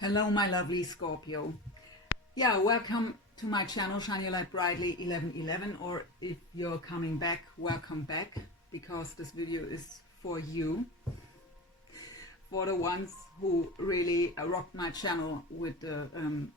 Hello my lovely Scorpio. Yeah, welcome to my channel Shine Your Light Brightly 1111, or if you're coming back, welcome back, because this video is for you, for the ones who really rocked my channel with the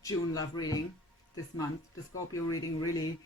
June love reading this month. The Scorpio reading really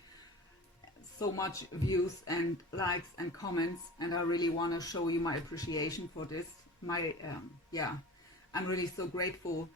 so much views and likes and comments, and I really want to show you my appreciation for this. I'm really so grateful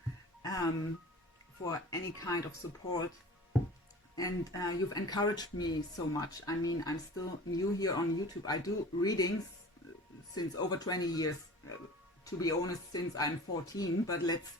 for any kind of support, and you've encouraged me so much. I mean, I'm still new here on YouTube. I do readings since over 20 years, to be honest, since I'm 14, but let's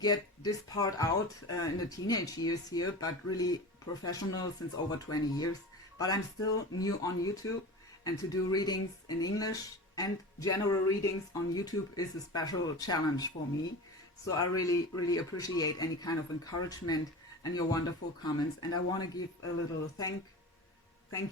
get this part out in the teenage years here, but really professional since over 20 years. But I'm still new on YouTube, and to do readings in English and general readings on YouTube is a special challenge for me. So I really, really appreciate any kind of encouragement and your wonderful comments. And I want to give a little thank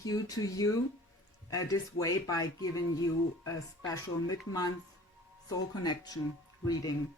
you to you this way by giving you a special mid-month soul connection reading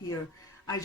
here. I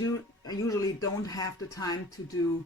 usually don't have the time to do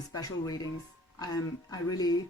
special readings. I really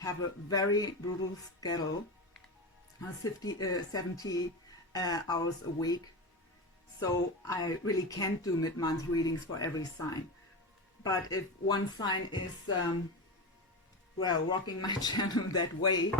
have a very brutal schedule, 70 hours a week. So I really can't do mid-month readings for every sign. But if one sign is, rocking my channel that way,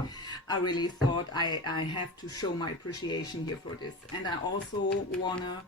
I really thought I have to show my appreciation here for this. And I also want to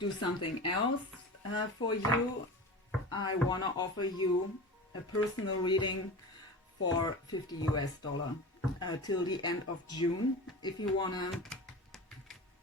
do something else for you. I want to offer you a personal reading for $50 US till the end of June. If you want to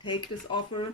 take this offer,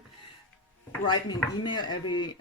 write me an email. Every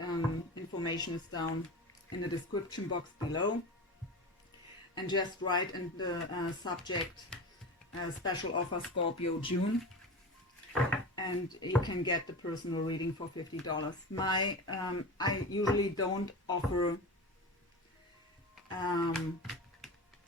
information is down in the description box below, and just write in the subject special offer Scorpio June, and you can get the personal reading for $50. I usually don't offer,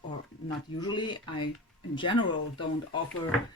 or not usually, I in general don't offer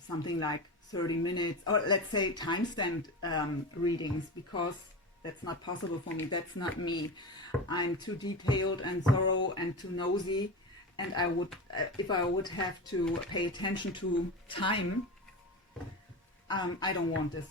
something like 30 minutes, or let's say time-stamped readings, because that's not possible for me. That's not me. I'm too detailed and thorough and too nosy, and I would, if I would have to pay attention to time, I don't want this.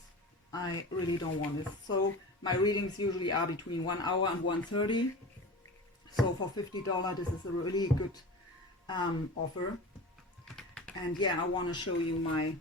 I really don't want this. So my readings usually are between 1 hour and 1:30. So for $50, this is a really good offer. And yeah, I want to show you my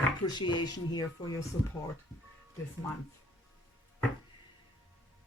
appreciation here for your support this month.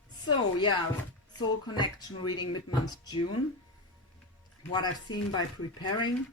So yeah, soul connection reading mid-month June. What I've seen by preparing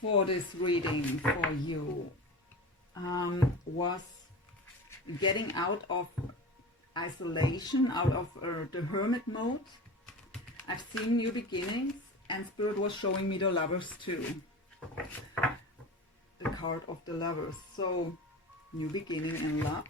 for this reading for you was getting out of isolation, out of the hermit mode. I've seen new beginnings, and Spirit was showing me the Lovers too. The card of the Lovers. So new beginning in love.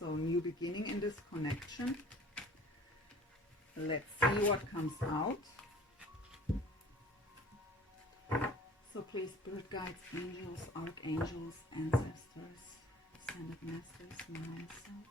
So new beginning in this connection. Let's see what comes out. So please, Spirit guides, angels, archangels, ancestors, ascended masters, myself,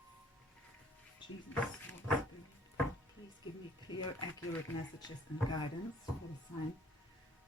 Jesus, Holy Spirit, please give me clear, accurate messages and guidance for the sign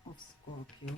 of Scorpio.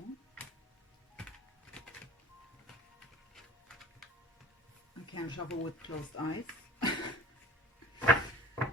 I can shuffle with closed eyes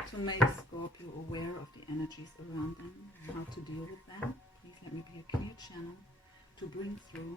to make Scorpio aware of the energies around them and how to deal with them. Please let me be a clear channel to bring through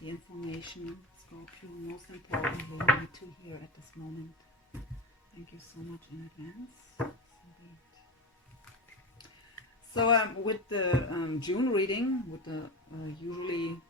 the information Scorpio most importantly need to hear at this moment. Thank you so much in advance. So with the June reading, with the usually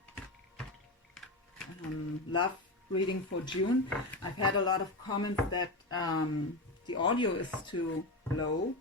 love reading for June, I've had a lot of comments that the audio is too low,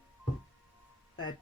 that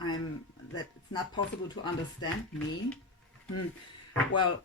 it's not possible to understand me. Well,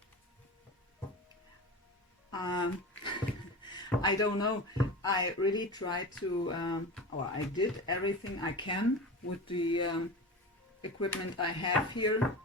I don't know. I really tried to, or I did everything I can with the equipment I have here.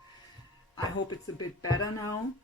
I hope it's a bit better now.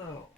So,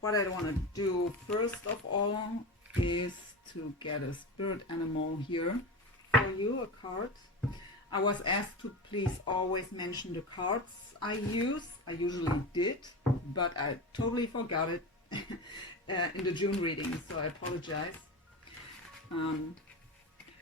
what I want to do first of all is to get a spirit animal here for you, a card. I was asked to please always mention the cards I use. I usually did, but I totally forgot it in the June reading, so I apologize.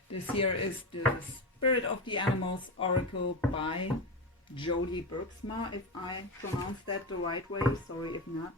This here is the Spirit of the Animals Oracle by Jody Bergsma, if I pronounced that the right way. Sorry if not.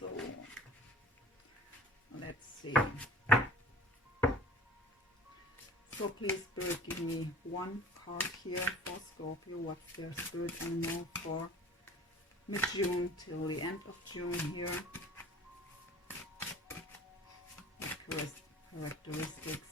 So, let's see. So please, Spirit, give me one card here for Scorpio. What's their spirit animal for mid-June till the end of June here? Characteristics.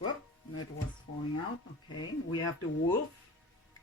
Well, that was falling out. Okay, we have the Wolf,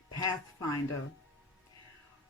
Pathfinder.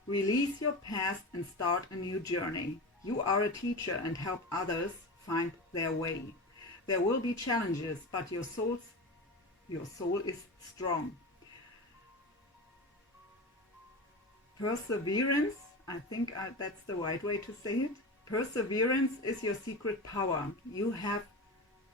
Release your past and start a new journey. You are a teacher and help others find their way. There will be challenges, but your soul is strong. Perseverance, I think that's the right way to say it. Perseverance is your secret power. You have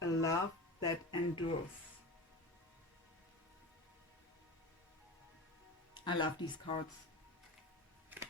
a love that endures. I love these cards.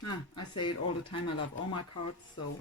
I say it all the time. I love all my cards, so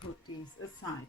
put these aside.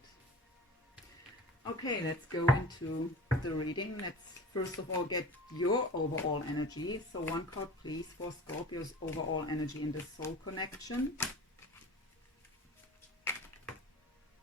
Okay, let's go into the reading. Let's first of all get your overall energy. So one card, please, for Scorpio's overall energy in the soul connection.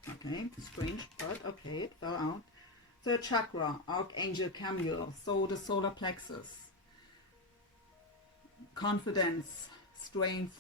Okay, strange, but okay, it fell out. Third chakra, Archangel Camille, so the solar plexus. Confidence, strength,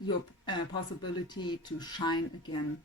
your possibility to shine again,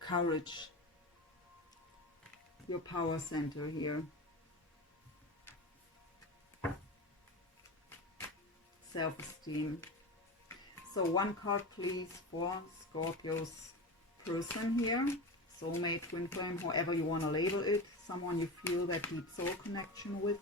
courage, your power center here, self-esteem. So one card, please, for Scorpio's person here, soulmate, twin flame, however you want to label it, someone you feel that deep soul connection with.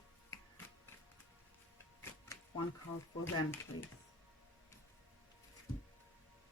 One card for them, please.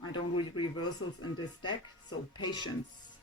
I don't read reversals in this deck, so patience.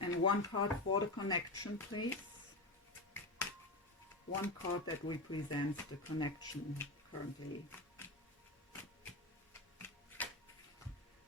And one card for the connection, please. One card that represents the connection currently.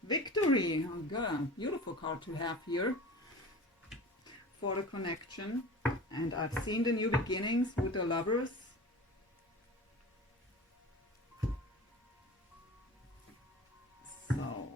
Victory! Oh God, beautiful card to have here for the connection. And I've seen the new beginnings with the Lovers. So,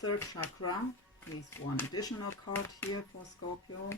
third chakra, please, one additional card here for Scorpio.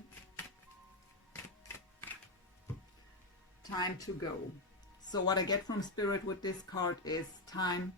Time to go. So what I get from Spirit with this card is time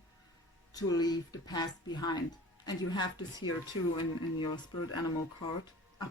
to leave the past behind. And you have this here too in your Spirit Animal card.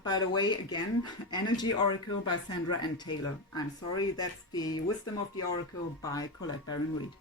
By the way, again, Energy Oracle by Sandra and Taylor. I'm sorry, that's the Wisdom of the Oracle by Colette Baron Reed.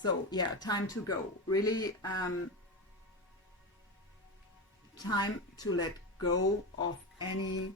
So yeah, time to go. Really, time to let go of any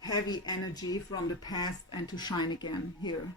heavy energy from the past and to shine again here.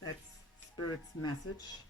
That's Spirit's message.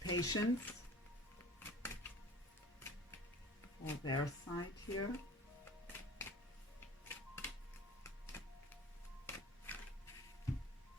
Patience for their side here.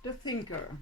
The Thinker.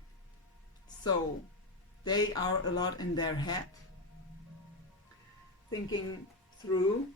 So they are a lot in their head, thinking through.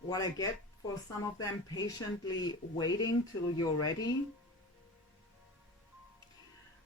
What I get for some of them, patiently waiting till you're ready.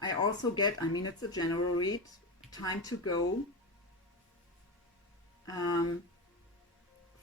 I also get, I mean, it's a general read, time to go.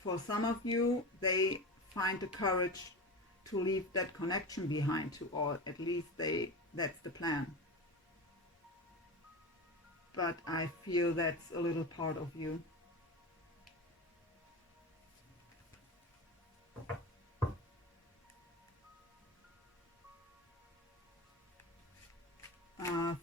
For some of you, they find the courage to leave that connection behind, or at least that's the plan. But I feel that's a little part of you.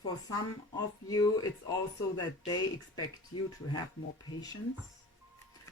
for some of you, it's also that they expect you to have more patience.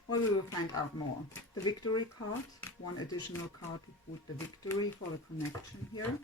Well, we will find out more. The victory card, one additional card with the victory for the connection here.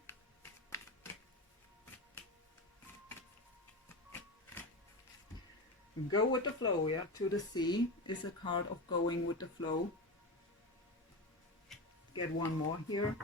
Go with the flow, yeah. To the sea is a card of going with the flow. Get one more here.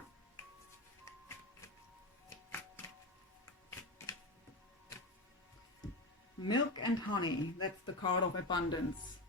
Milk and honey, that's the card of abundance.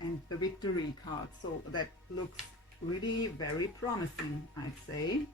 And the victory card, so that looks really very promising, I'd say.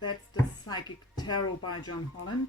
That's the Psychic Tarot by John Holland.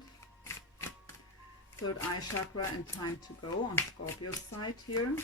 Third eye chakra and time to go on Scorpio's side here.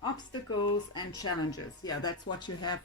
Obstacles and challenges. Yeah, that's what you have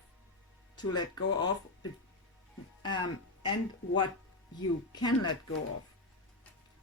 to let go of. And what you can let go of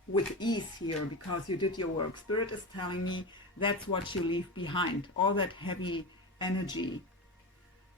with ease here, because you did your work. Spirit is telling me that's what you leave behind. All that heavy energy.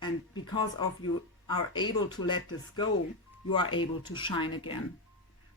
And because of you are able to let this go, you are able to shine again.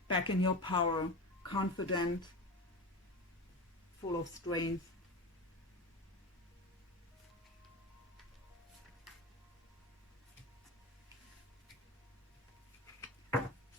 Back in your power, confident, full of strength.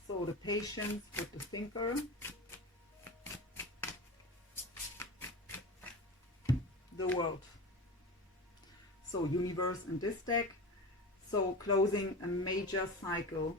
So the patience with the thinker. The world. So universe in this deck. So closing a major cycle.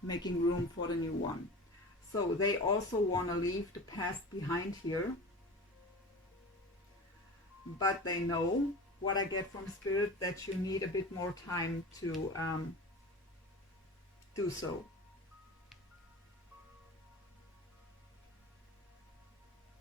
Making room for the new one. So they also want to leave the past behind here. But they know, what I get from Spirit, that you need a bit more time to do so.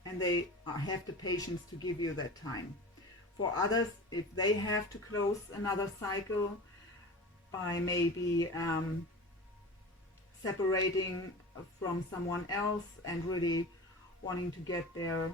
And they have the patience to give you that time. For others, if they have to close another cycle by maybe separating from someone else and really wanting to get their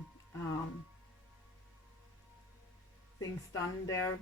things done there,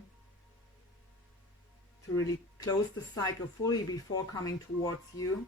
to really close the cycle fully before coming towards you,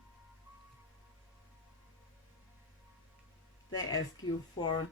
they ask you for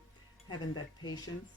having that patience.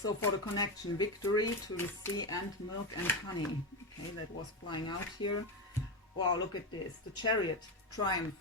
So for the connection, victory, to the sea and milk and honey. Okay, that was flying out here. Wow, look at this. The Chariot, triumph.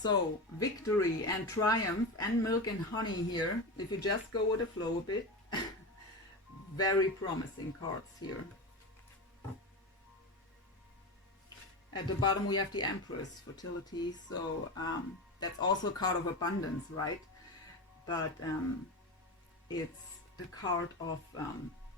So victory and triumph and milk and honey here. If you just go with the flow a bit. Very promising cards here. At the bottom we have the Empress, fertility. So that's also a card of abundance, right? But it's the card of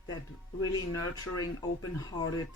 that really nurturing, open-hearted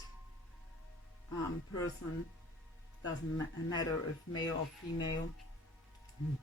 person. Doesn't matter if male or female.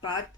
But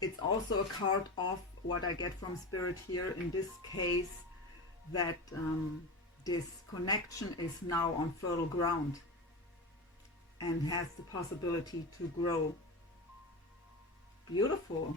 it's also a card of what I get from Spirit here in this case, that this connection is now on fertile ground and has the possibility to grow. Beautiful.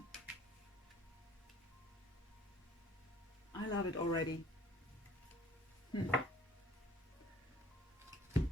I love it already.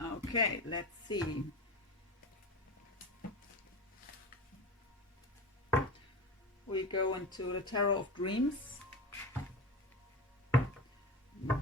Okay, let's see. We go into the Tarot of Dreams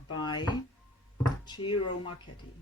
by Ciro Marchetti.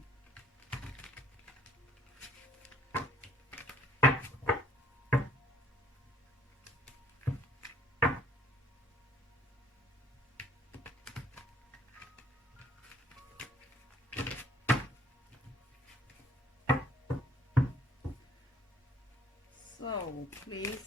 So please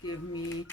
give me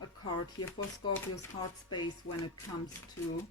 a card here for Scorpio's heart space when it comes to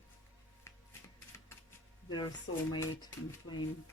their soulmate and flame.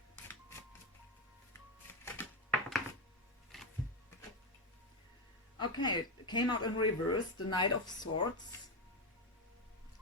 Okay, it came out in reverse, the Knight of Swords,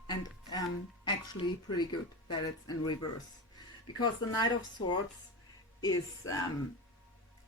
and actually pretty good that it's in reverse. because the Knight of Swords is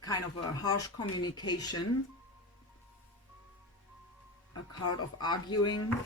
kind of a harsh communication, a card of arguing,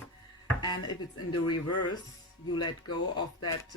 and if it's in the reverse, you let go of that,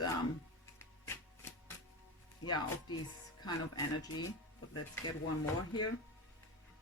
yeah, of these kind of energy. But let's get one more here.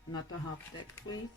Not the half deck, please.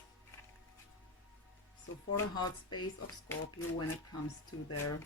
So for the heart space of Scorpio when it comes to their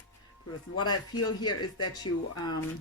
person, what I feel here is that you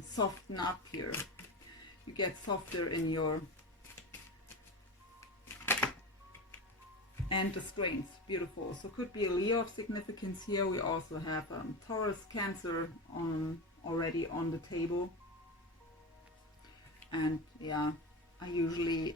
soften up here. You get softer in your, and the strength, beautiful. So could be a Leo of significance here. We also have Taurus, Cancer already on the table. And yeah, I usually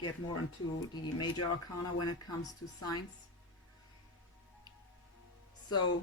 get more into the major arcana when it comes to signs. So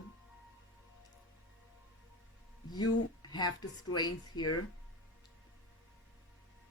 you have the strength here,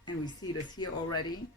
and we see this here already,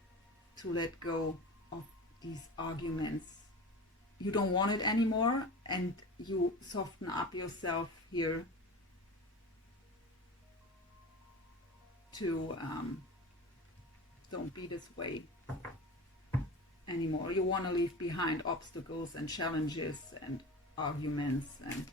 to let go of these arguments. You don't want it anymore, and you soften up yourself here to don't be this way anymore. You want to leave behind obstacles and challenges and arguments and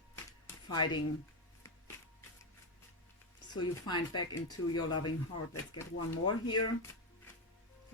fighting, so you find back into your loving heart. Let's get one more here.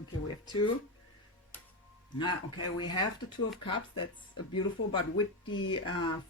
Okay, we have two. Okay, we have the Two of Cups. That's beautiful, but with the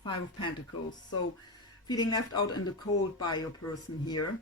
Five of Pentacles. So feeling left out in the cold by your person here.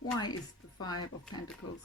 Why is the Five of Pentacles?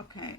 Okay.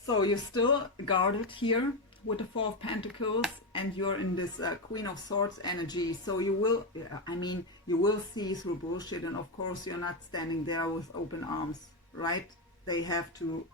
So you're still guarded here with the Four of Pentacles, and you're in this Queen of Swords energy. So you will, I mean, you will see through bullshit, and of course you're not standing there with open arms, right? They have to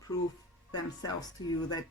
prove themselves to you that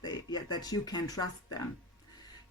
that you can trust them.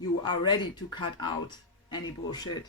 You are ready to cut out any bullshit.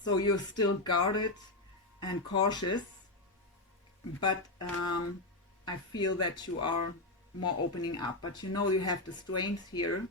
So you're still guarded and cautious, but I feel that you are more opening up. But you know you have the strength here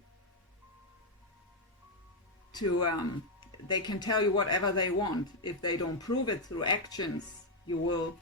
to, they can tell you whatever they want. If they don't prove it through actions, you will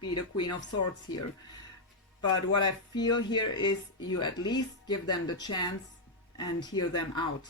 be the Queen of Swords here. But what I feel here is you at least give them the chance and hear them out.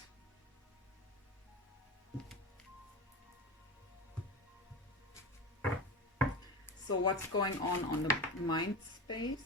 So what's going on the mind space?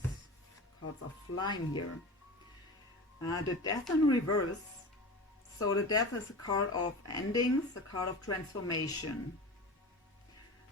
Cards are flying here. The Death in reverse. So the Death is a card of endings, a card of transformation.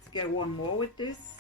Let's get one more with this.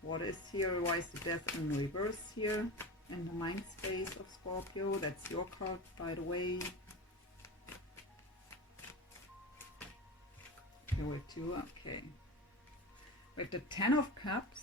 What is here? Why is the Death in reverse here in the mind space of Scorpio? That's your card, by the way. There were two. Okay. With the Ten of Cups,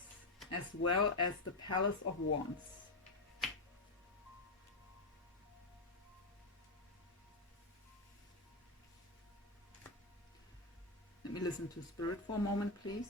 as well as the Palace of Wands. Let me listen to Spirit for a moment, please.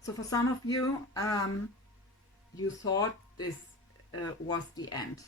So for some of you, you thought this was the end.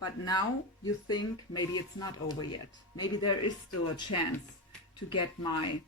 But now you think maybe it's not over yet. Maybe there is still a chance to get my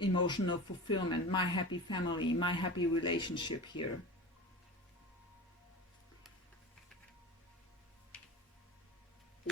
emotional fulfillment, my happy family, my happy relationship here.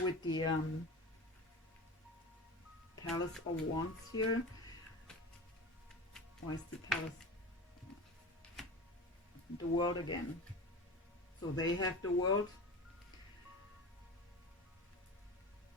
With the Palace of Wands here. Why is the Palace? The World again. So they have the World.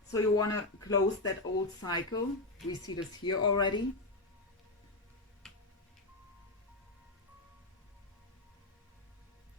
So you want to close that old cycle. We see this here already.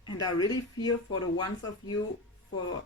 And I really feel for the ones of you for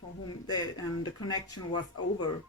whom the connection was over,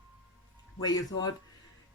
where you thought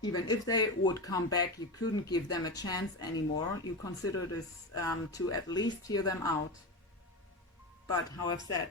even if they would come back, you couldn't give them a chance anymore. You consider this to at least hear them out. But how I've said,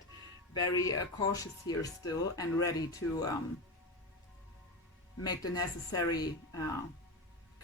very cautious here still, and ready to make the necessary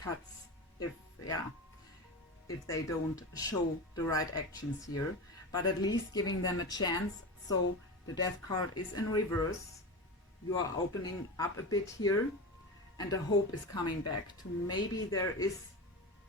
cuts if, yeah. if they don't show the right actions here, but at least giving them a chance. So the Death card is in reverse. You are opening up a bit here, and the hope is coming back to maybe there is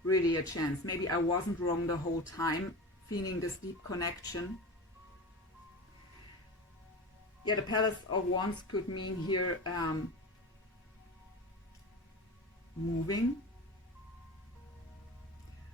really a chance. Maybe I wasn't wrong the whole time, feeling this deep connection. Yeah, the Palace of Wands could mean here moving,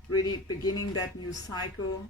really beginning that new cycle,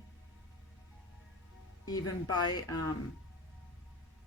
even by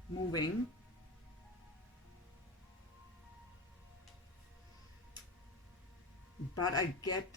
moving. But I get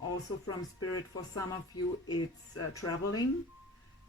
also from Spirit, for some of you, it's traveling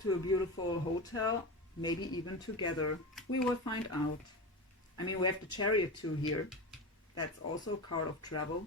to a beautiful hotel, maybe even together. We will find out. I mean, we have the Chariot too here. That's also a card of travel.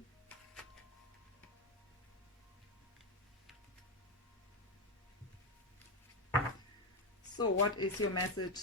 So what is your message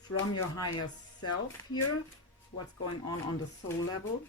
from your higher self here? What's going on the soul level?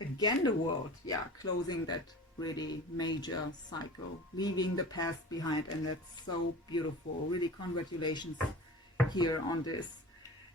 Again, the World. Yeah, closing that really major cycle, leaving the past behind, and that's so beautiful. Really, congratulations here on this.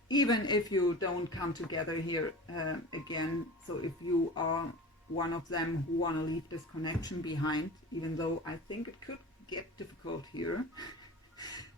Even if you don't come together here again, so if you are one of them who want to leave this connection behind, even though I think it could get difficult here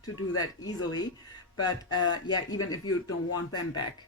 to do that easily, but yeah, even if you don't want them back,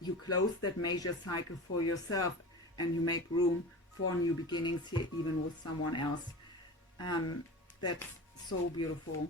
you close that major cycle for yourself and you make room for new beginnings here, even with someone else. That's so beautiful.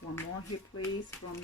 One more here, please, from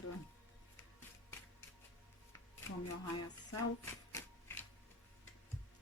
your higher self.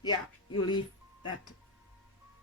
Yeah, you leave that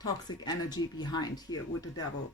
toxic energy behind here with the Devil.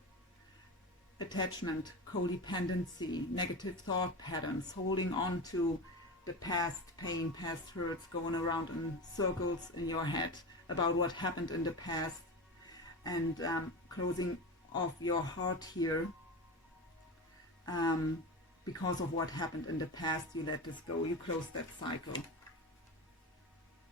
Attachment, codependency, negative thought patterns, holding on to the past pain, past hurts, going around in circles in your head about what happened in the past, and closing off your heart here. Because of what happened in the past, you let this go, you close that cycle,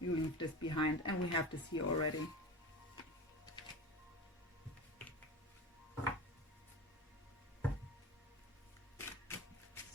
you leave this behind, and we have this here already.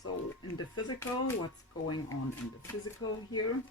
So in the physical, what's going on in the physical here?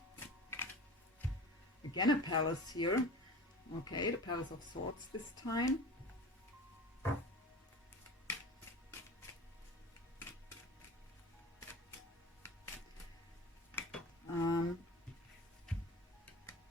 Again, a Palace here. Okay, the Palace of Swords this time.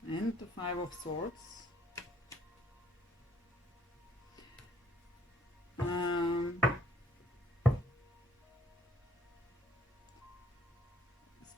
And the Five of Swords.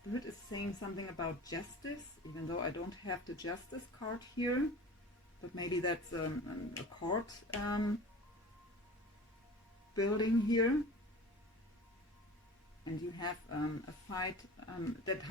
Spirit is saying something about justice, even though I don't have the Justice card here, but maybe that's a court building here, and you have a fight that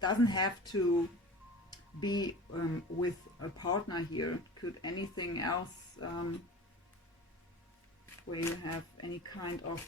doesn't have to be with a partner here. Could anything else where you have any kind of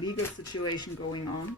legal situation going on.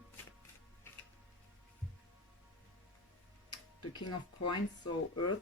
The King of Coins, so Earth,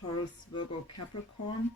Taurus, Virgo, Capricorn.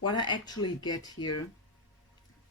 What I actually get here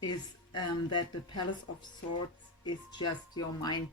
is that the Palace of Swords is just your mind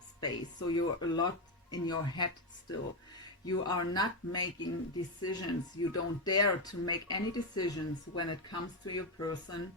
space. So you're a lot in your head still. You are not making decisions. You don't dare to make any decisions when it comes to your person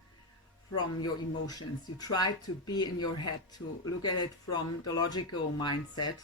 from your emotions. You try to be in your head, to look at it from the logical mindset.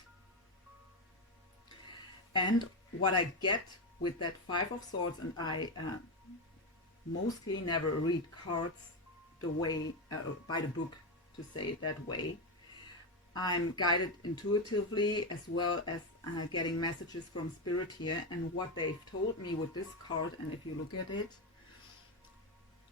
And what I get with that Five of Swords, and I mostly never read cards the way by the book, to say it that way, I'm guided intuitively as well as getting messages from Spirit here, and what they've told me with this card, and if you look at it,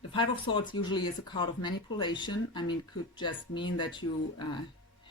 the Five of Swords usually is a card of manipulation. I mean, it could just mean that you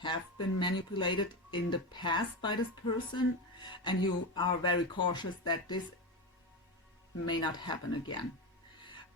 have been manipulated in the past by this person, and you are very cautious that this may not happen again.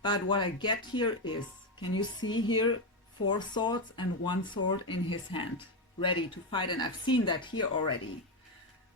But what I get here is, can you see here, 4 swords and 1 sword in his hand, ready to fight? And I've seen that here already,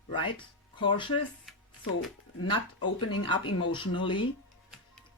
right? Cautious, so not opening up emotionally,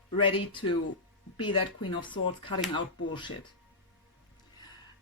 ready to be that Queen of Swords, cutting out bullshit.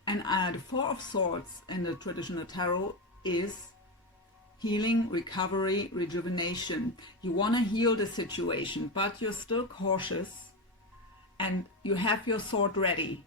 And the 4 of Swords in the traditional tarot is healing, recovery, rejuvenation. You want to heal the situation, but you're still cautious, and you have your sword ready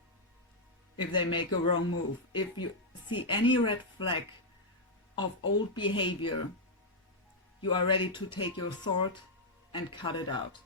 if they make a wrong move. If you see any red flag of old behavior, you are ready to take your sword and cut it out.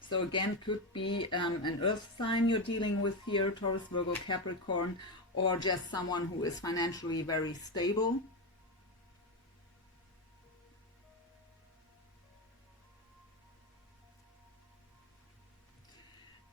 So again, could be an earth sign you're dealing with here, Taurus, Virgo, Capricorn, or just someone who is financially very stable.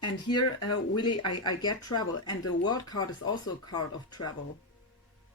And here, really, I get travel. And the World card is also a card of travel.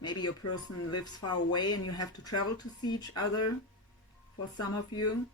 Maybe your person lives far away and you have to travel to see each other, for some of you.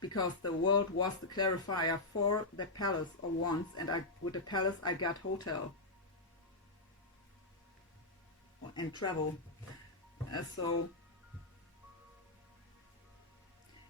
Because the World was the clarifier for the Palace of Wands, and with the Palace I got hotel and travel. So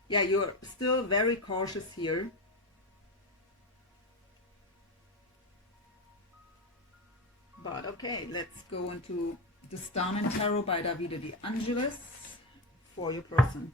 yeah, you're still very cautious here. But okay, let's go into the Starman Tarot by Davide De Angelis for your person.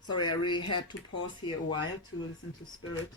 Sorry, I really had to pause here a while to listen to Spirit.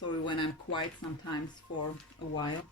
Sorry when I'm quiet sometimes for a while.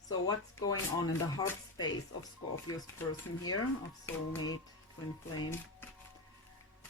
So what's going on in the heart space of Scorpio's person here, of soulmate, twin flame?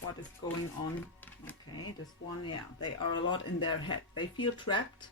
What is going on? Okay, this one, yeah, they are a lot in their head. They feel trapped.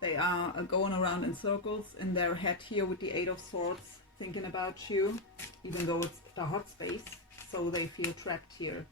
They are going around in circles in their head here with the 8 of Swords, thinking about you, even though it's the heart space. So they feel trapped here.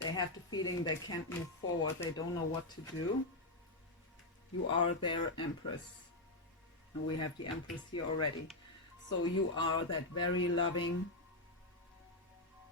They have the feeling they can't move forward. They don't know what to do. You are their Empress. And we have the Empress here already. So you are that very loving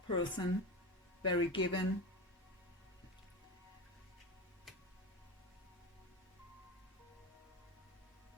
person, very given.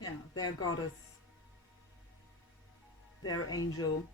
Yeah, their goddess, their angel.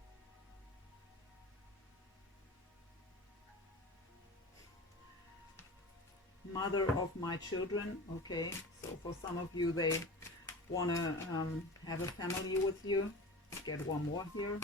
Mother of my children. Okay, so for some of you, they want to have a family with you. Get one more here.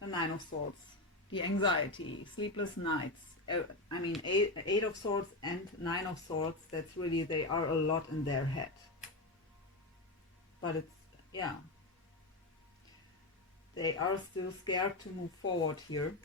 The 9 of Swords. The anxiety, sleepless nights. I mean, 8 of Swords and 9 of Swords, that's really, they are a lot in their head. But it's, yeah, they are still scared to move forward here.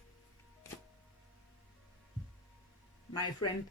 My friend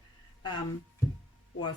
was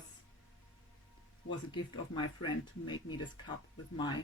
a gift of my friend to make me this cup with my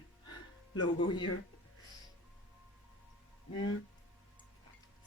logo here.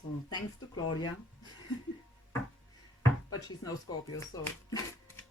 So thanks to Claudia. But she's no Scorpio, so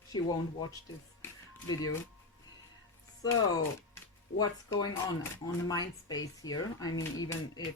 she won't watch this video. So what's going on the mind space here? I mean, even if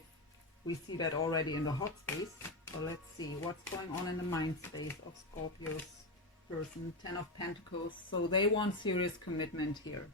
we see that already in the hot space. So let's see what's going on in the mind space of Scorpio's person. 10 of Pentacles. So they want serious commitment here.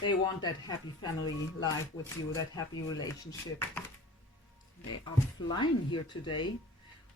They want that happy family life with you, that happy relationship. They are flying here today.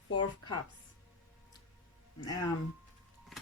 4 of Cups.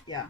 Yeah,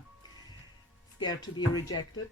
scared to be rejected.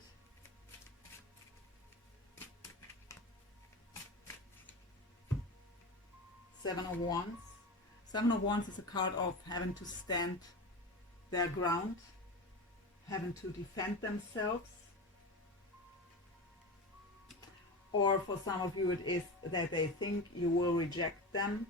Seven of Wands. 7 of Wands is a card of having to stand their ground, having to defend themselves. Or for some of you it is that they think you will reject them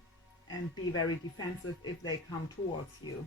and be very defensive if they come towards you.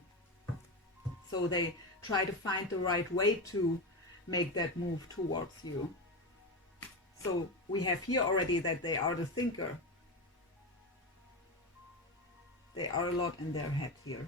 So they try to find the right way to make that move towards you. So we have here already that they are the thinker. They are a lot in their head here.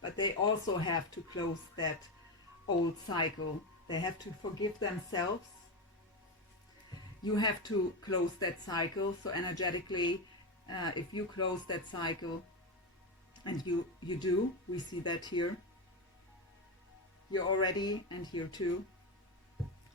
But they also have to close that old cycle. They have to forgive themselves. You have to close that cycle. So energetically, if you close that cycle, and you do, we see that here already, and here too,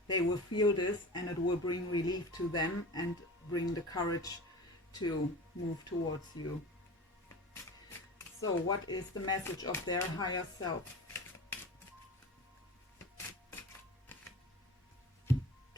they will feel this, and it will bring relief to them and bring the courage to move towards you. So what is the message of their higher self?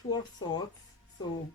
Two of Swords. So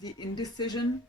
the indecision,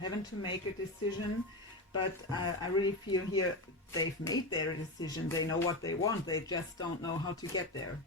having to make a decision, but I really feel here they've made their decision. They know what they want. They just don't know how to get there.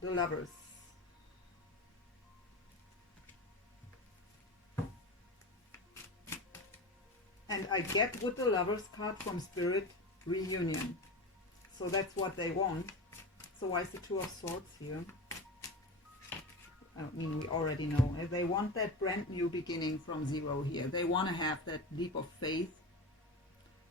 The Lovers. And I get with the Lovers card from Spirit, reunion. So that's what they want. So why is the Two of Swords here? I mean, we already know. They want that brand new beginning from zero here. They want to have that leap of faith.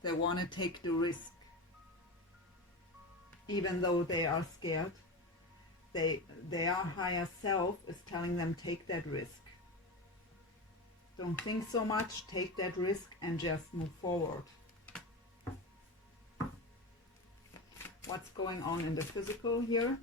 They want to take the risk. Even though they are scared, their higher self is telling them, take that risk. Don't think so much, take that risk and just move forward. What's going on in the physical here?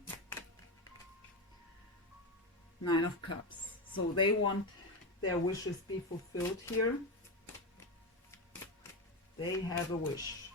Nine of Cups. So they want their wishes be fulfilled here. They have a wish.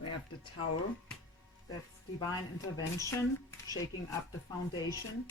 We have the Tower. That's divine intervention, shaking up the foundation.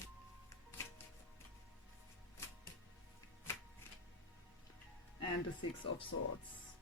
And the Six of Swords.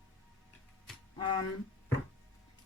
And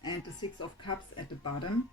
the Six of Cups at the bottom,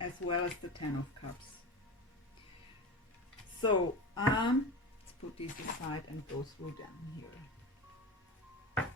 as well as the Ten of Cups. So let's put these aside and go through them here.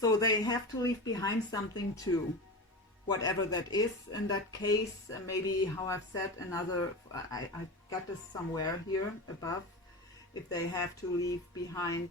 So they have to leave behind something too, whatever that is in that case. Maybe how I've said another, I got this somewhere here above. If they have to leave behind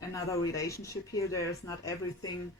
another relationship here, there's not everything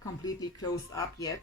completely closed up yet.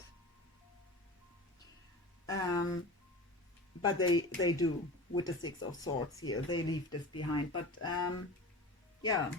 But they do with the Six of Swords here. They leave this behind. But yeah,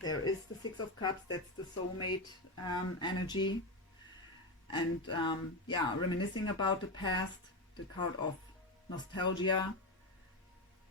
there is the Six of Cups. That's the soulmate energy. And yeah, reminiscing about the past, the card of nostalgia,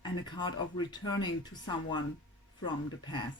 and a card of returning to someone from the past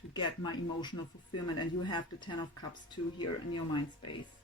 to get my emotional fulfillment. And you have the Ten of Cups too here in your mind space.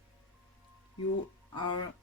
You are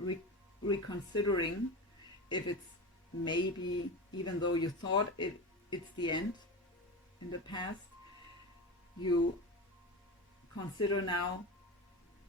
reconsidering if it's maybe, even though you thought it's the end in the past, you consider now,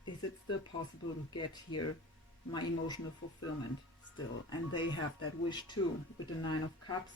is it still possible to get here my emotional fulfillment still? And they have that wish too with the Nine of Cups.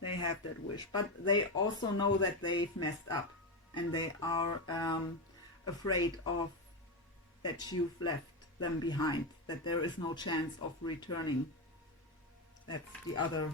They have that wish, but they also know that they've messed up, and they are afraid of that you've left them behind, that there is no chance of returning. That's the other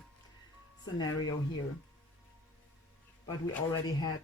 scenario here. But we already had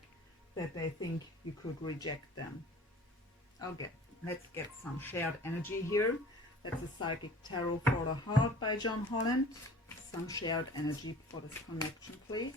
that they think you could reject them. Okay, let's get some shared energy here. That's a Psychic Tarot for the Heart by John Holland. Some shared energy for this connection, please.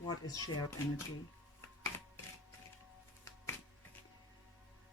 What is shared energy?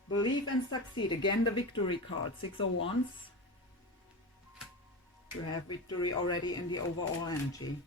Believe and succeed. Again, the victory card, Six of Wands. You have victory already in the overall energy.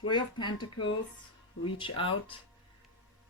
Three of Pentacles, reach out.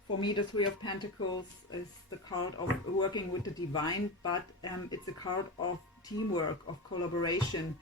For me, the Three of Pentacles is the card of working with the divine, but it's a card of teamwork, of collaboration.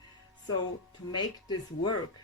So to make this work,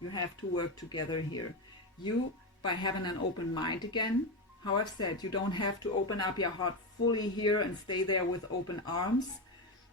you have to work together here. You, by having an open mind again, how I've said, you don't have to open up your heart fully here and stay there with open arms.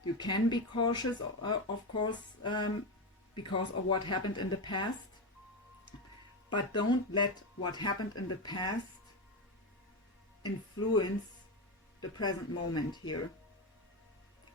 You can be cautious, of course, because of what happened in the past. But don't let what happened in the past influence the present moment here.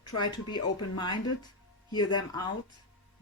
Try to be open-minded, hear them out,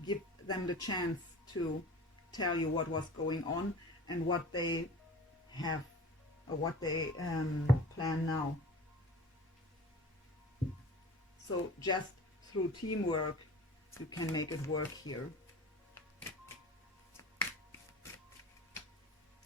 give them the chance to tell you what was going on and what they have or what they plan now. So just through teamwork you can make it work here.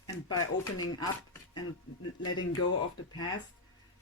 And by opening up and letting go of the past,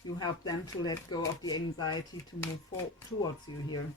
you help them to let go of the anxiety to move forward towards you here.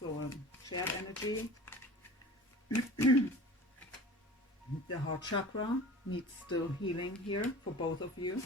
So shared energy. The heart chakra needs still healing here for both of you.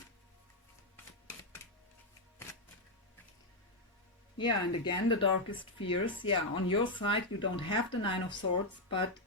Yeah, and again, the darkest fears. Yeah, on your side, you don't have the Nine of Swords, but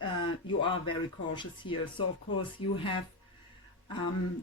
you are very cautious here. So, of course, you have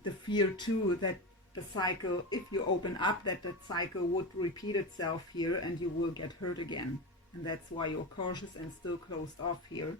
the fear too that the cycle, if you open up, that cycle would repeat itself here and you will get hurt again. And that's why you're cautious and still closed off here.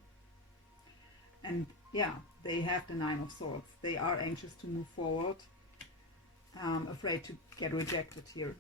And yeah, they have the Nine of Swords. They are anxious to move forward, afraid to get rejected here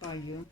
by you.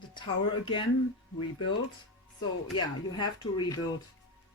The Tower again, rebuild. So yeah, you have to rebuild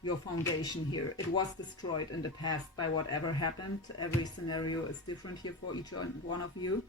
your foundation here. It was destroyed in the past by whatever happened. Every scenario is different here for each one of you.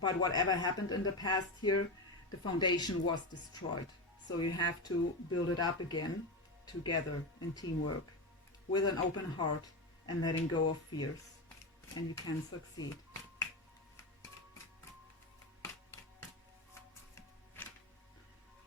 But whatever happened in the past here, the foundation was destroyed. So you have to build it up again together in teamwork with an open heart and letting go of fears. And you can succeed.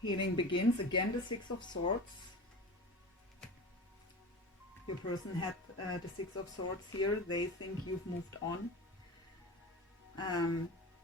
Healing begins. Again, the Six of Swords. Your person had the Six of Swords here. They think you've moved on.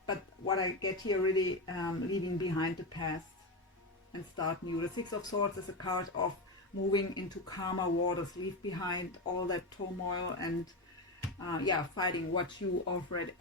But what I get here really leaving behind the past and start new. The Six of Swords is a card of moving into calmer waters. Leave behind all that turmoil and yeah, fighting what you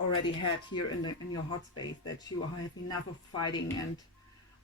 already had here in your heart space. That you have enough of fighting and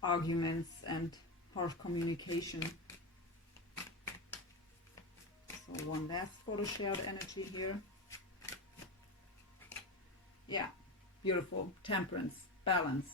arguments and harsh communication. So one last for the shared energy here. Yeah, beautiful. Temperance, balance.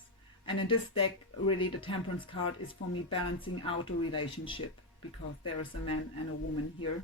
And in this deck, really the Temperance card is for me balancing out a relationship, because there is a man and a woman here.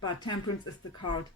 But Temperance is the card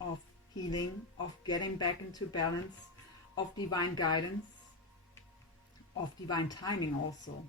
of healing, of getting back into balance, of divine guidance, of divine timing also.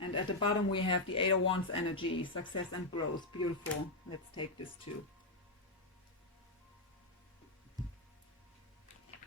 And at the bottom we have the Eight of Wands energy, success and growth. Beautiful. Let's take this too.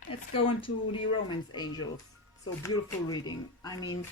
Let's go into the Romance Angels. So beautiful reading. I mean,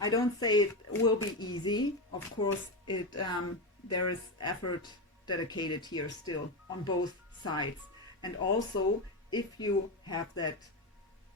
I don't say it will be easy. Of course, there is effort dedicated here still on both sides. And also, if you have that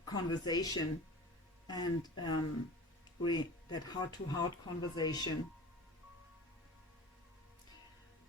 conversation and that heart-to-heart conversation,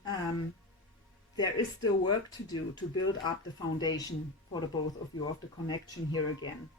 there is still work to do to build up the foundation for the both of you, of the connection here again.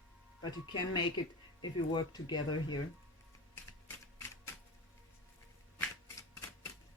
But you can make it if you work together here.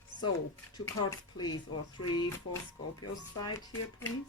So, 2 cards please, or 3 for Scorpio's side here please.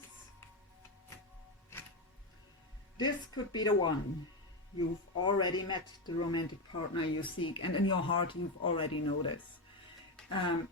This could be the one. You've already met the romantic partner you seek, and in your heart you've already know this.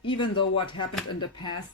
Even though what happened in the past,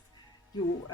you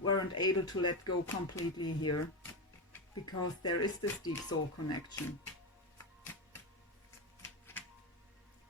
weren't able to let go completely here, because there is this deep soul connection.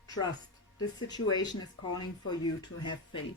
Trust. This situation is calling for you to have faith.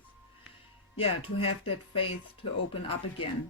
Yeah, to have that faith to open up again.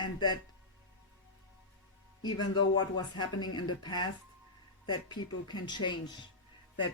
And that even though what was happening in the past, that people can change, that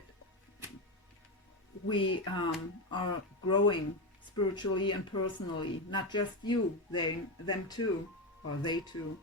we are growing spiritually and personally, not just you, them too, or they too.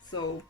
So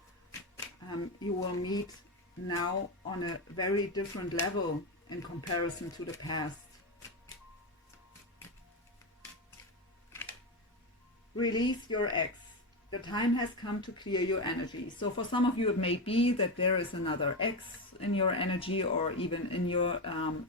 you will meet now on a very different level in comparison to the past. Release your ex. The time has come to clear your energy. So for some of you, it may be that there is another ex in your energy or even in your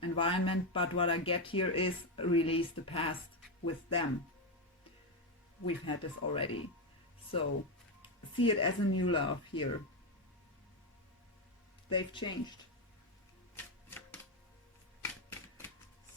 environment. But what I get here is release the past with them. We've had this already. So see it as a new love here. They've changed.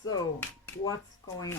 So what's going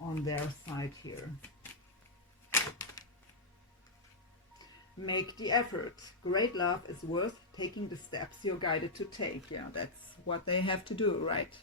on their side here? Make the effort. Great love is worth taking the steps you're guided to take. Yeah, that's what they have to do, right?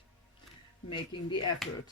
Making the effort.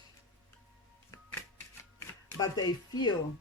But they feel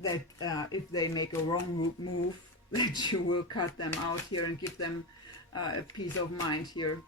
that if they make a wrong move, that you will cut them out here and give them a peace of mind here.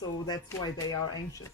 So that's why they are anxious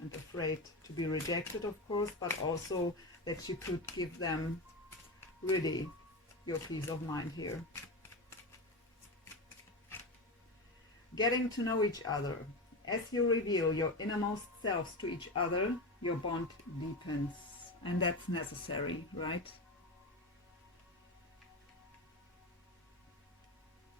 and afraid to be rejected, of course, but also that you could give them really your peace of mind here. Getting to know each other. As you reveal your innermost selves to each other, your bond deepens. And that's necessary, right?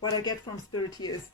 What I get from Spirit here is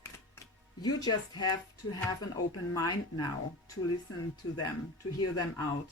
you just have to have an open mind now to listen to them, to hear them out.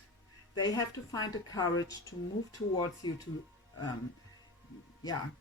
They have to find the courage to move towards you to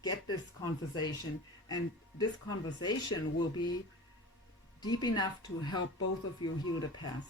get this conversation. And this conversation will be deep enough to help both of you heal the past.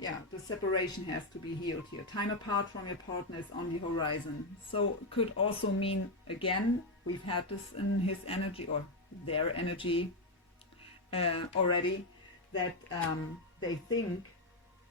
Yeah, the separation has to be healed here. Time apart from your partner is on the horizon. So it could also mean, again, we've had this in his energy or their energy already, that they think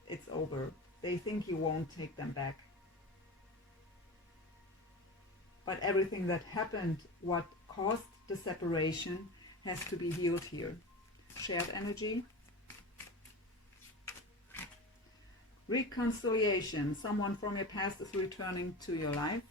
it's over. They think you won't take them back. But everything that happened, what caused the separation, has to be healed here. Shared energy. Reconciliation. Someone from your past is returning to your life.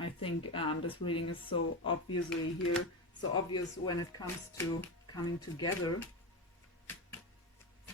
I think this reading is so obviously here, so obvious when it comes to coming together.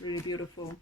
Really beautiful.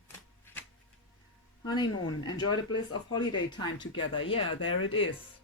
Honeymoon. Enjoy the bliss of holiday time together. Yeah, there it is.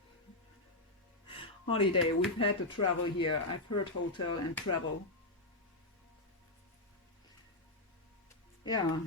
Holiday. We've had the travel here. I've heard hotel and travel. Yeah.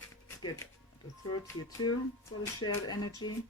Let's get the third here too for the shared energy.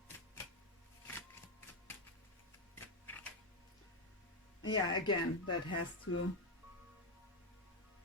Yeah, again, that has to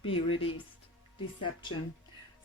be released. Deception.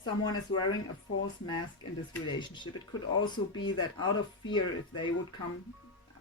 Someone is wearing a false mask in this relationship. It could also be that out of fear, if they would come,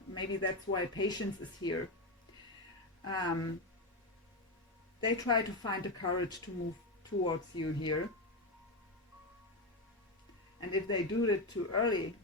maybe that's why patience is here. They try to find the courage to move towards you here. And if they do it too early,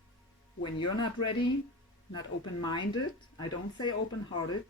when you're not ready, not open-minded, I don't say open-hearted,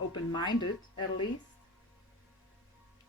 open-minded at least,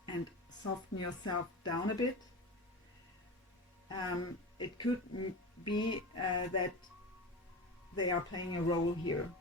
and soften yourself down a bit, it could be that they are playing a role here.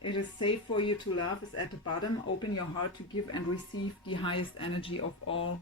It is safe for you to love is at the bottom. Open your heart to give and receive the highest energy of all.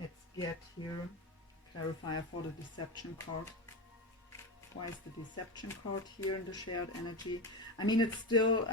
Let's get here clarifier for the deception card. Why is the deception card here in the shared energy? I mean, it's still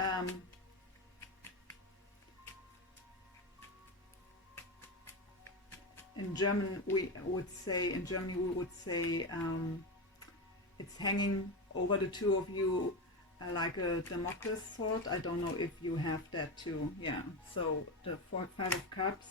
in German we would say it's hanging over the two of you like a Damocles sword. I don't know if you have that too. Yeah, so the Five of Cups.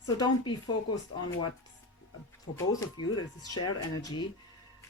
So don't be focused on what, for both of you, this is shared energy.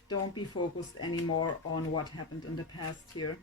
Don't be focused anymore on what happened in the past here.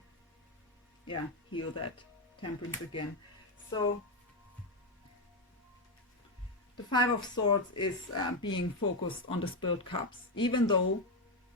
Yeah, heal that. Temperance again. So The Five of Swords is being focused on the spilled cups, even though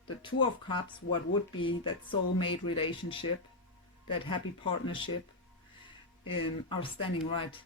the Two of Cups, what would be that soulmate relationship, that happy partnership, are standing right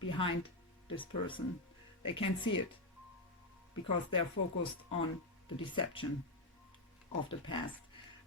behind this person. They can see it because they're focused on the deception of the past.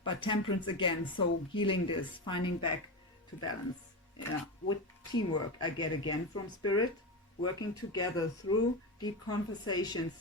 But Temperance again, so healing this, finding back to balance. Yeah, with teamwork I get again from Spirit, working together through deep conversations,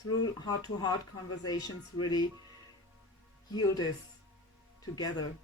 through heart-to-heart conversations, really heal this together.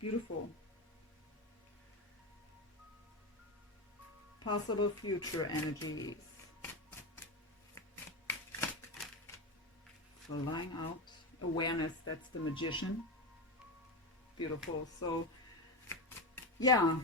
Beautiful. Possible future energies. Flying out. Awareness, that's the Magician. Beautiful. So, yeah,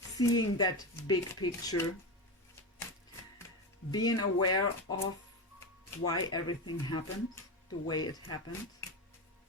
seeing that big picture, being aware of why everything happened the way it happened,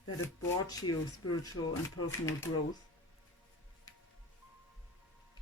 that it brought you spiritual and personal growth,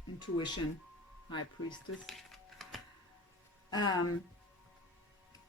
intuition, High Priestess, and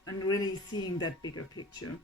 really seeing that bigger picture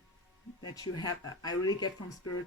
that you have. I really get from Spirit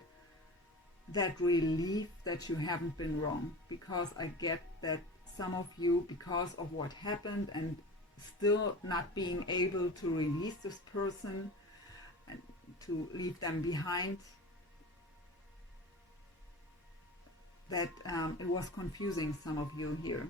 that relief that you haven't been wrong, because I get that some of you, because of what happened and still not being able to release this person and to leave them behind, that it was confusing some of you here.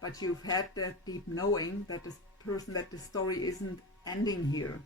But you've had that deep knowing that this person, that the story isn't ending here,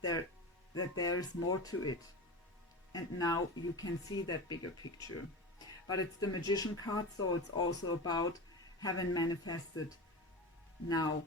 that there is more to it. And now you can see that bigger picture. But it's the Magician card, so it's also about having manifested now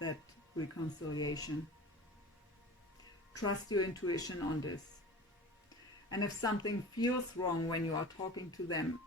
that reconciliation. Trust your intuition on this. And if something feels wrong when you are talking to them,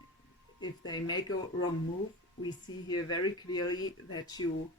if they make a wrong move, we see here very clearly that you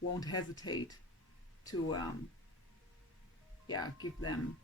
won't hesitate to give them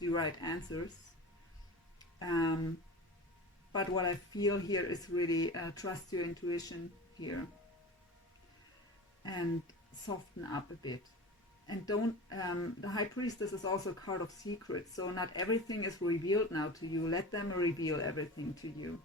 the right answers. But what I feel here is really trust your intuition here and soften up a bit. And don't, the High Priestess is also a card of secrets, so not everything is revealed now to you. Let them reveal everything to you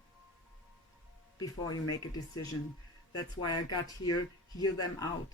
before you make a decision. That's why I got here, hear them out.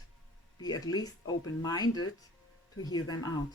Be at least open-minded to hear them out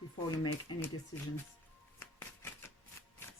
before you make any decisions.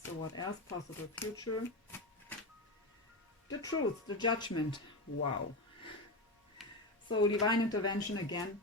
So what else? Possible future. The Truth, the Judgment. Wow. So divine intervention again,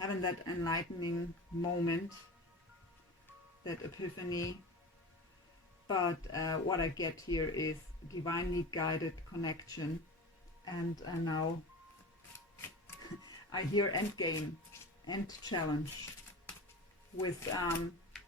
having that enlightening moment, that epiphany. But what I get here is divinely guided connection. And now I hear end game, end challenge with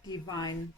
divine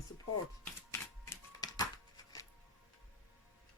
support.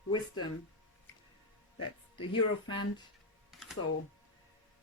Wisdom, that's the Hierophant. So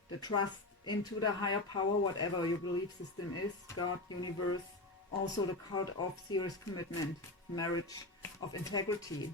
the trust into the higher power, whatever your belief system is, God, universe. Also the card of serious commitment, marriage, of integrity.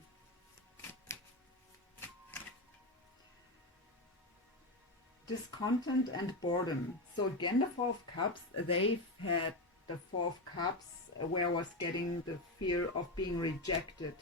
Discontent and boredom. So again, the Four of Cups, they've had the Four of Cups where I was getting the fear of being rejected.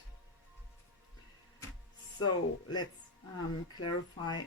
So let's clarify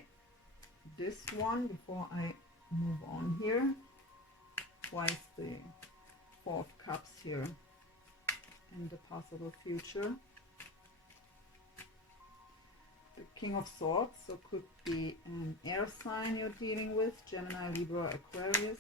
this one before I move on here. Why is the Four of Cups here in the possible future? The King of Swords, so could be an air sign you're dealing with, Gemini, Libra, Aquarius.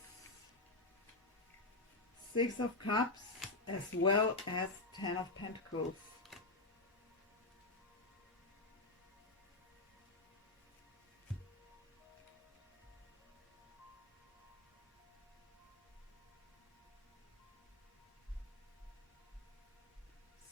Six of Cups as well as Ten of Pentacles.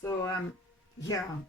So yeah,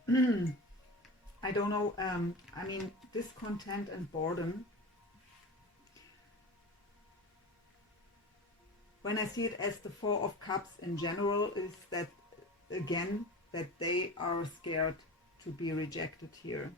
I don't know, I mean, discontent and boredom. When I see it as the Four of Cups in general, is that, again, that they are scared to be rejected here,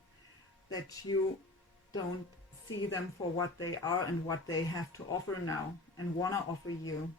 that you don't see them for what they are and what they have to offer now and want to offer you.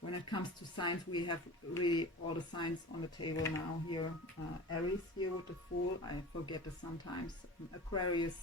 When it comes to signs, we have really all the signs on the table now here. Aries here with the Fool. I forget this sometimes. Aquarius,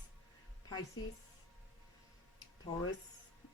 Pisces, Taurus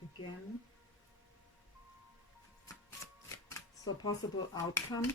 again. So possible outcome.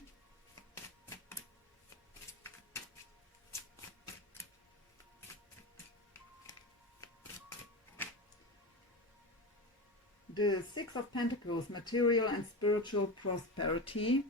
The Six of Pentacles, material and spiritual prosperity.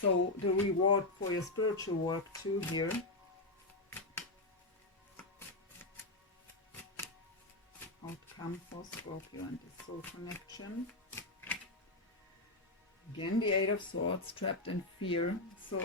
So the reward for your spiritual work too here. Outcome for Scorpio and the soul connection. Again, the Eight of Swords, trapped in fear. So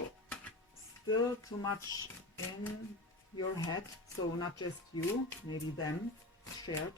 still too much in your head. So not just you, maybe them, shared.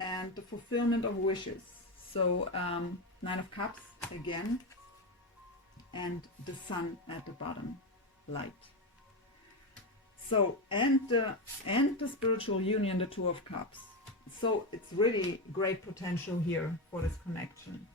And the fulfillment of wishes. So Nine of Cups again, and the Sun at the bottom, light. So and the spiritual union, the Two of Cups. So it's really great potential here for this connection.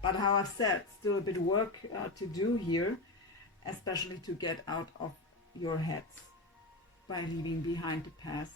But how I've said, still a bit of work to do here, especially to get out of your heads by leaving behind the past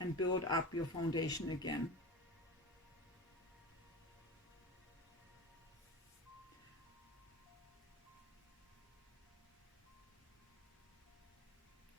and build up your foundation again.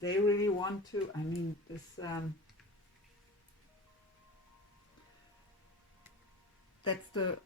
They really want to, I mean, this that's the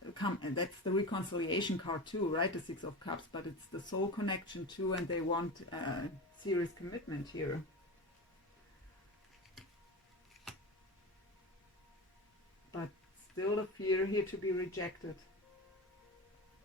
reconciliation card too, right? The Six of Cups, but it's the soul connection too, and they want serious commitment here. But still the fear here to be rejected.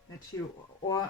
That you, or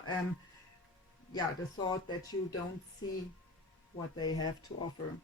yeah, the thought that you don't see what they have to offer.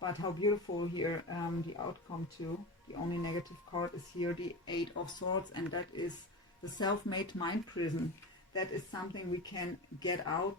But how beautiful here the outcome too. The only negative card is here the Eight of Swords, and that is the self-made mind prison. That is something we can get out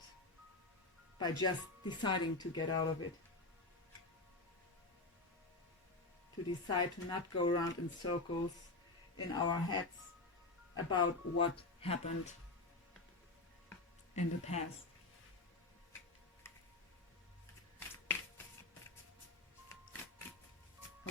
by just deciding to get out of it. To decide to not go around in circles in our heads about what happened in the past.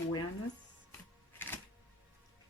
Awareness.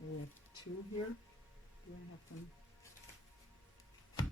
We have two here. Do I have them?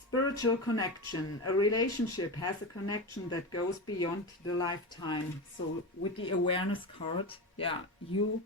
Spiritual connection. A relationship has a connection that goes beyond the lifetime. So with the awareness card, yeah, you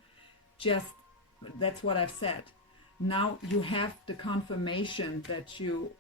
just, that's what I've said. Now you have the confirmation that you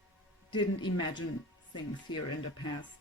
didn't imagine things here in the past.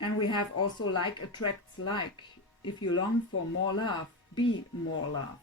And we have also like attracts like. If you long for more love, be more love.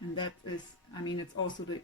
And that is, I mean, it's also the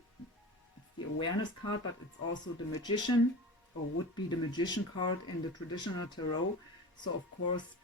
awareness card, but it's also the magician, or would be the magician card in the traditional tarot. So of course,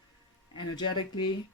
energetically,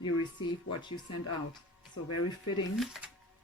you receive what you send out. So very fitting,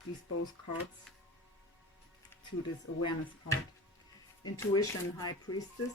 these both cards to this awareness card. Intuition, High Priestess.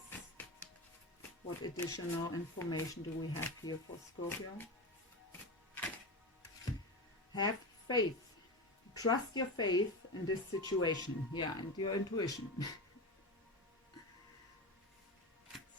What additional information do we have here for Scorpio? Have faith. Trust your faith in this situation. Yeah, and your intuition.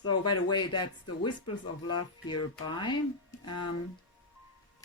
So, by the way, that's the Whispers of Love here by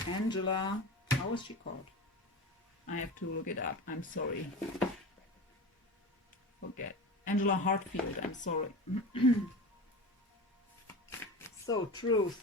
Angela. How is she called? I have to look it up. I'm sorry. Forget. Angela Hartfield. I'm sorry. So, truth,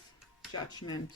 judgment.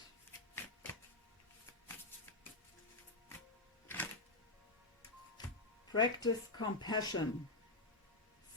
Practice compassion.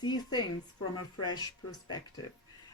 See things from a fresh perspective.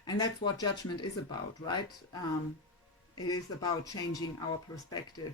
And that's what judgment is about, right? It is about changing our perspective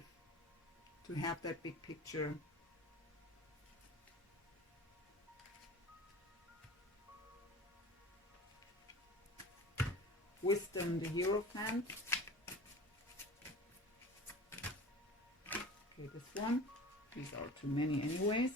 to have that big picture. Wisdom, the Hierophant. Okay, this one. These are too many anyways.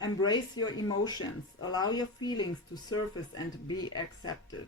Embrace your emotions. Allow your feelings to surface and be accepted.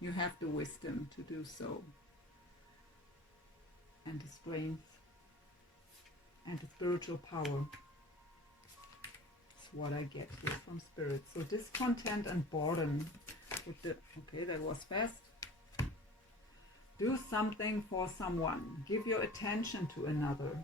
You have the wisdom to do so. And the strength. And the spiritual power. That's what I get here from Spirit. So discontent and boredom. With the, okay, that was fast. Do something for someone. Give your attention to another.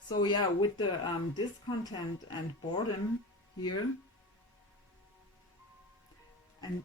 So yeah, with the discontent and boredom here, and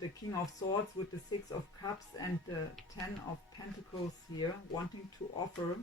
the King of Swords with the Six of Cups and the Ten of Pentacles here, wanting to offer.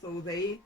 So they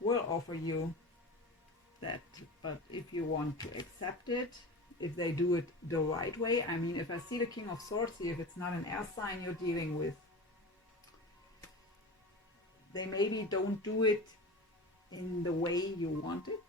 will offer you that, but if you want to accept it, if they do it the right way, I mean, if I see the King of Swords here, if it's not an air sign you're dealing with, they maybe don't do it in the way you want it,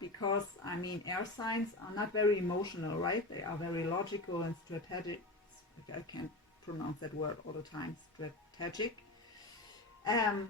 because, I mean, air signs are not very emotional, right? They are very logical and strategic. I can't pronounce that word all the time, strategic. And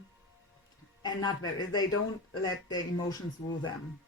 not very, they don't let their emotions rule them.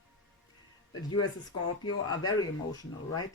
But you as a Scorpio are very emotional, right?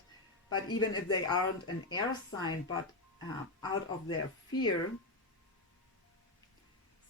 But even if they aren't an air sign, but out of their fear,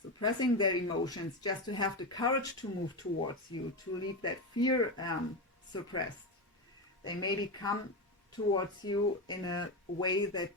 suppressing their emotions, just to have the courage to move towards you, to leave that fear suppressed. They maybe come towards you in a way that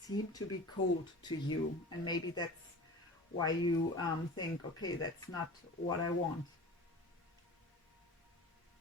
seemed to be cold to you, and maybe that's why you think, okay, that's not what I want.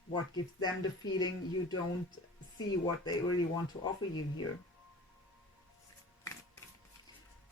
What gives them the feeling you don't see what they really want to offer you here?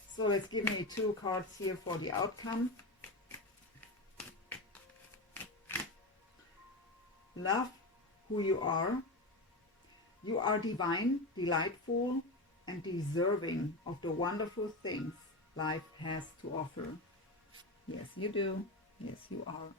So let's give me 2 cards here for the outcome. Love who you are. You are divine, delightful, and deserving of the wonderful things life has to offer. Yes, you do. Yes, you are.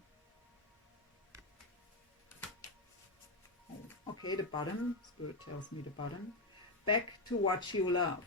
Oh, okay, the bottom. Spirit tells me the bottom. Back to what you love.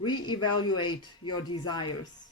Reevaluate your desires.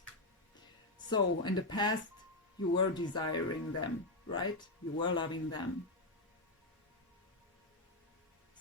So in the past you were desiring them, right? You were loving them.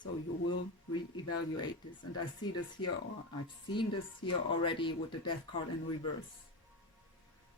So you will reevaluate this. And I see this here, or I've seen this here already with the Death card in reverse.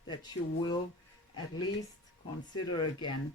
That you will at least consider again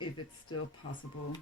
if it's still possible.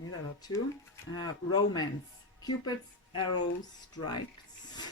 Okay, there are 2. Romance. Cupid's arrow strikes.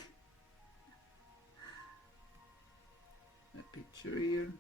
That picture here.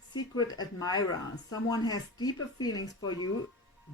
Secret admirer. Someone has deeper feelings for you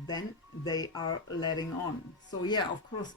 than they are letting on. So yeah, of course,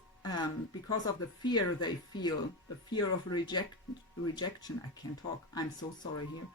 because of the fear they feel, the fear of rejection. I can't talk. I'm so sorry here.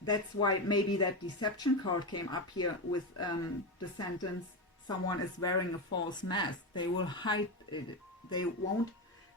That's why maybe that deception card came up here with the sentence, someone is wearing a false mask. They will hide it. They won't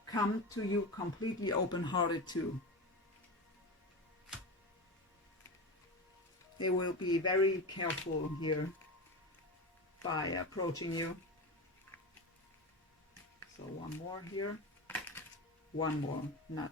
come to you completely open-hearted too. They will be very careful here by approaching you. So one more here. One more, not...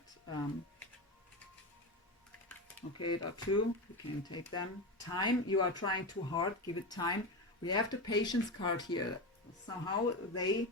okay, there are 2. You can take them. Time, you are trying too hard. Give it time. We have the patience card here. Somehow they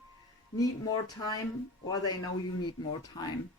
need more time, or they know you need more time.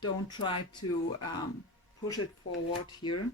Don't try to push it forward here.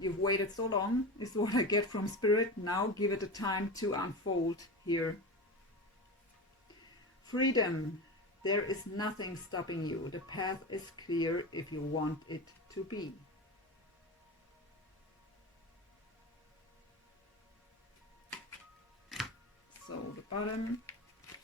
You've waited so long, is what I get from Spirit. Now give it a time to unfold here. Freedom. There is nothing stopping you. The path is clear if you want it to be. So the bottom,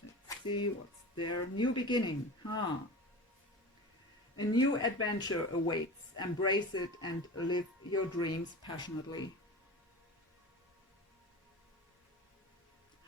let's see what's there. New beginning. A new adventure awaits. Embrace it and live your dreams passionately.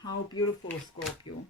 How beautiful, Scorpio.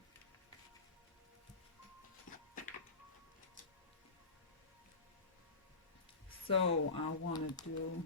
So I want to do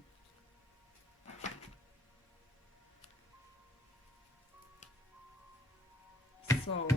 so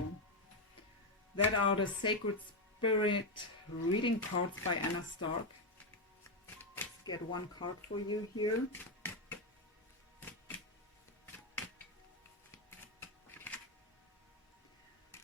that are the Sacred Spirit reading cards by Anna Stark. Let's get one card for you here.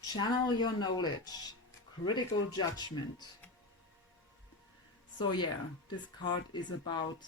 Channel your knowledge, critical judgment. So yeah, this card is about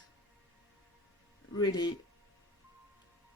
really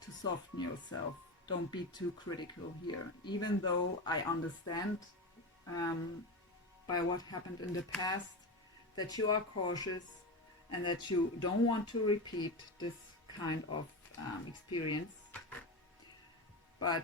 to soften yourself. Don't be too critical here. Even though I understand by what happened in the past that you are cautious and that you don't want to repeat this kind of experience. But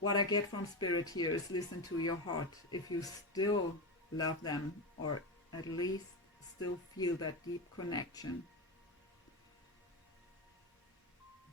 what I get from Spirit here is listen to your heart. If you still love them, or at least still feel that deep connection,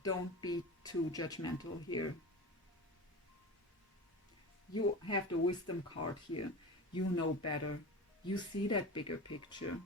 don't be too judgmental here. You have the wisdom card here. You know better. You see that bigger picture.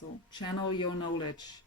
So channel your knowledge.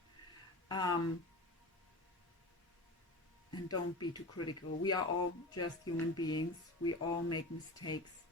And don't be too critical. We are all just human beings. We all make mistakes.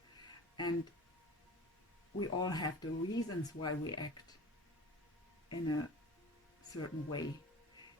And we all have the reasons why we act in a certain way.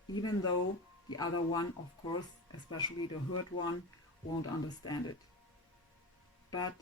Even though the other one, of course, especially the hurt one, won't understand it. But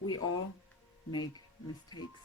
we all make mistakes.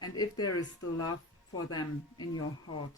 And if there is still love for them in your heart,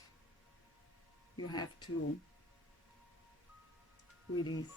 you have to release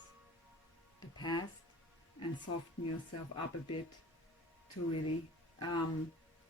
the past and soften yourself up a bit to really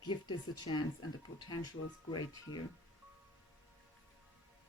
give this a chance, and the potential is great here.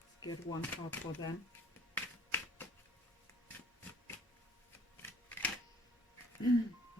Let's get one card for them.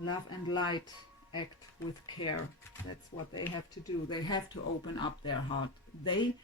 Love and light, act with care. That's what they have to do. They have to open up their heart. They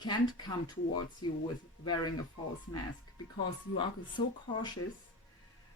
can't come towards you with wearing a false mask, because you are so cautious,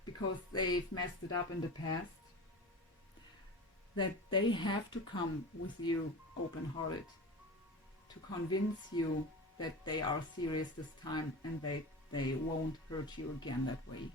because they've messed it up in the past, that they have to come with you open-hearted to convince you that they are serious this time and they won't hurt you again that way.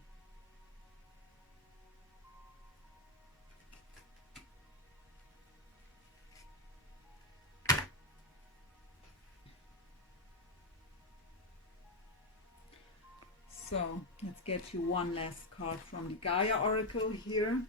So let's get you one last card from the Gaia Oracle here.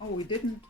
Oh, we didn't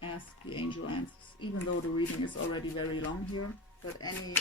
ask the angel answers, even though the reading is already very long here. But any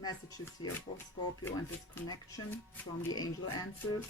messages here for Scorpio and this connection from the angel answers?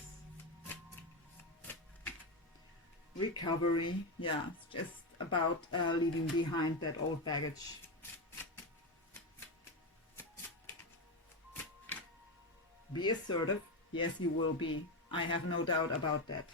Recovery. Yeah, it's just about leaving behind that old baggage. Be assertive. Yes, you will be. I have no doubt about that.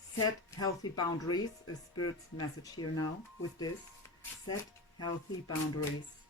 Set healthy boundaries. A Spirit's message here now with this. Set healthy boundaries.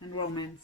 And romance.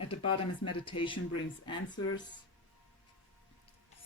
At the bottom is meditation brings answers.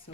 So,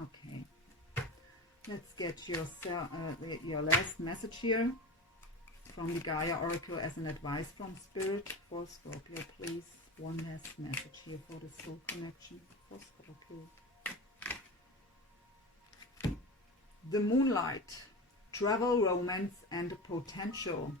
okay. Let's get your last message here from the Gaia Oracle as an advice from Spirit for Scorpio, please. One last message here for the soul connection for Scorpio. The Moonlight, travel, romance, and potential.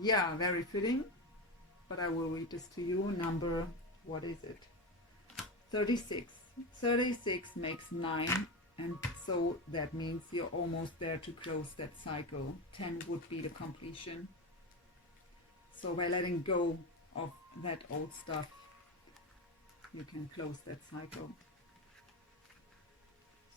Yeah, very fitting, but I will read this to you. Number, what is it? 36. 36 makes 9. And so that means you're almost there to close that cycle. 10 would be the completion. So by letting go of that old stuff, you can close that cycle.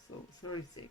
So 36.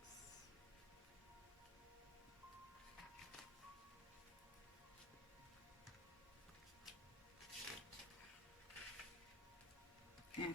And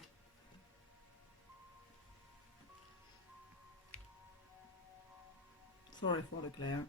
sorry for the glare.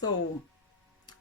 So,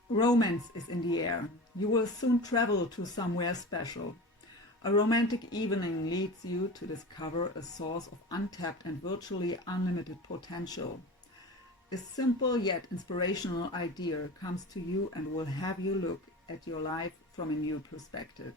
romance is in the air. You will soon travel to somewhere special. A romantic evening leads you to discover a source of untapped and virtually unlimited potential. A simple yet inspirational idea comes to you and will have you look at your life from a new perspective.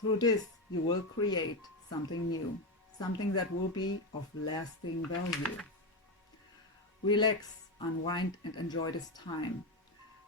Through this, you will create something new, something that will be of lasting value. Relax, unwind, and enjoy this time.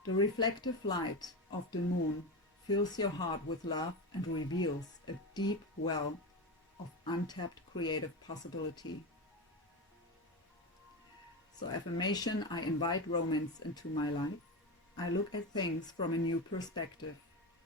The reflective light of the moon fills your heart with love and reveals a deep well of untapped creative possibility. So affirmation, I invite romance into my life. I look at things from a new perspective.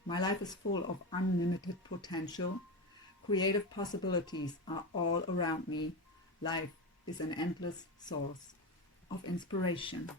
My life is full of unlimited potential. Creative possibilities are all around me. Life is an endless source of inspiration.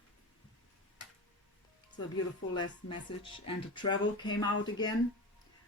So a beautiful last message. And the travel came out again,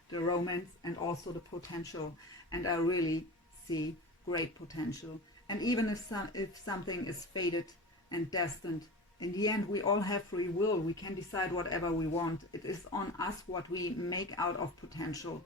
the romance and also the potential. And I really see great potential. And even if something is fated and destined, in the end we all have free will. We can decide whatever we want. It is on us what we make out of potential.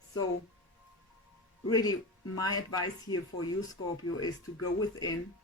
So really my advice here for you, Scorpio, is to go within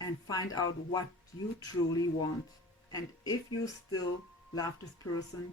and find out what you truly want. And if you still love this person,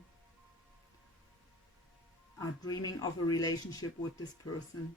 are dreaming of a relationship with this person,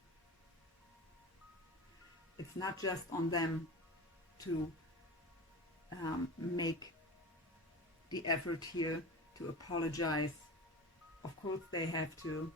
it's not just on them to make the effort here to apologize. Of course they have to,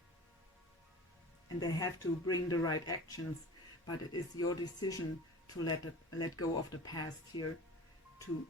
and they have to bring the right actions, but it is your decision to let go of the past here, to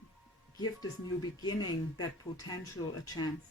give this new beginning, that potential, a chance.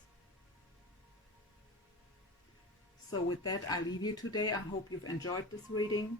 So with that, I leave you today. I hope you've enjoyed this reading.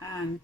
And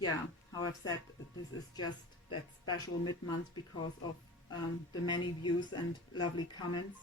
yeah, how I've said, this is just that special mid-month because of the many views and lovely comments.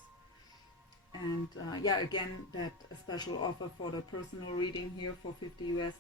And yeah, again, that special offer for the personal reading here for $50 US.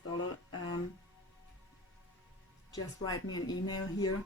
Just write me an email here.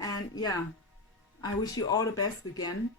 And yeah, I wish you all the best again.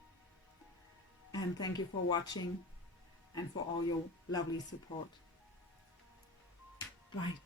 And thank you for watching and for all your lovely support. Right.